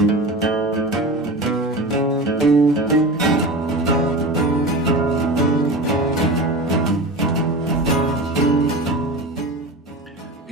Be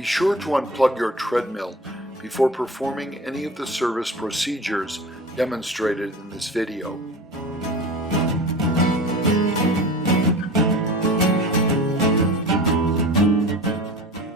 sure to unplug your treadmill before performing any of the service procedures demonstrated in this video.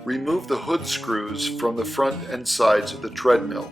Remove the hood screws from the front and sides of the treadmill.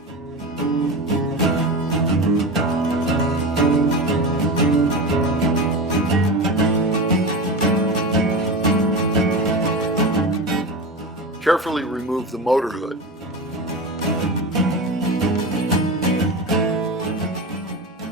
Carefully remove the motor hood.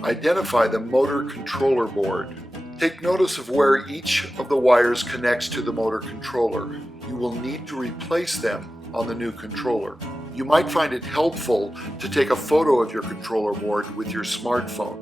Identify the motor controller board. Take notice of where each of the wires connects to the motor controller. You will need to replace them on the new controller. You might find it helpful to take a photo of your controller board with your smartphone.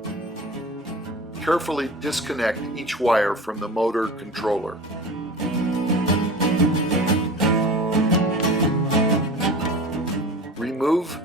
Carefully disconnect each wire from the motor controller. Remove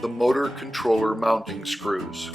the motor controller mounting screws.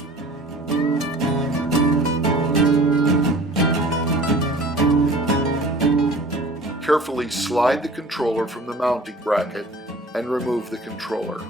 Carefully slide the controller from the mounting bracket and remove the controller.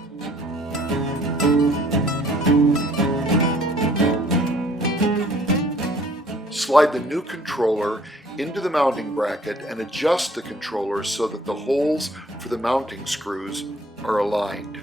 Slide the new controller into the mounting bracket and adjust the controller so that the holes for the mounting screws are aligned.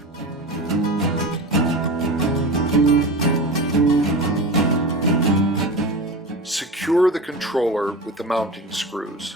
Secure the controller with the mounting screws.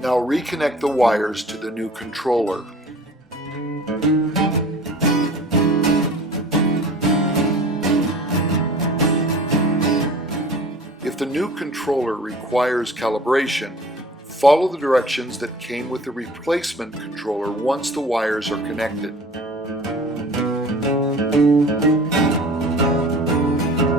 Now reconnect the wires to the new controller. If the new controller requires calibration, follow the directions that came with the replacement controller once the wires are connected.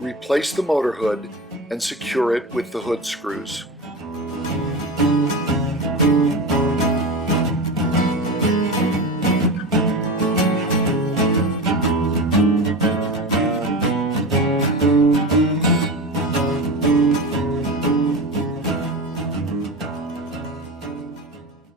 Replace the motor hood and secure it with the hood screws.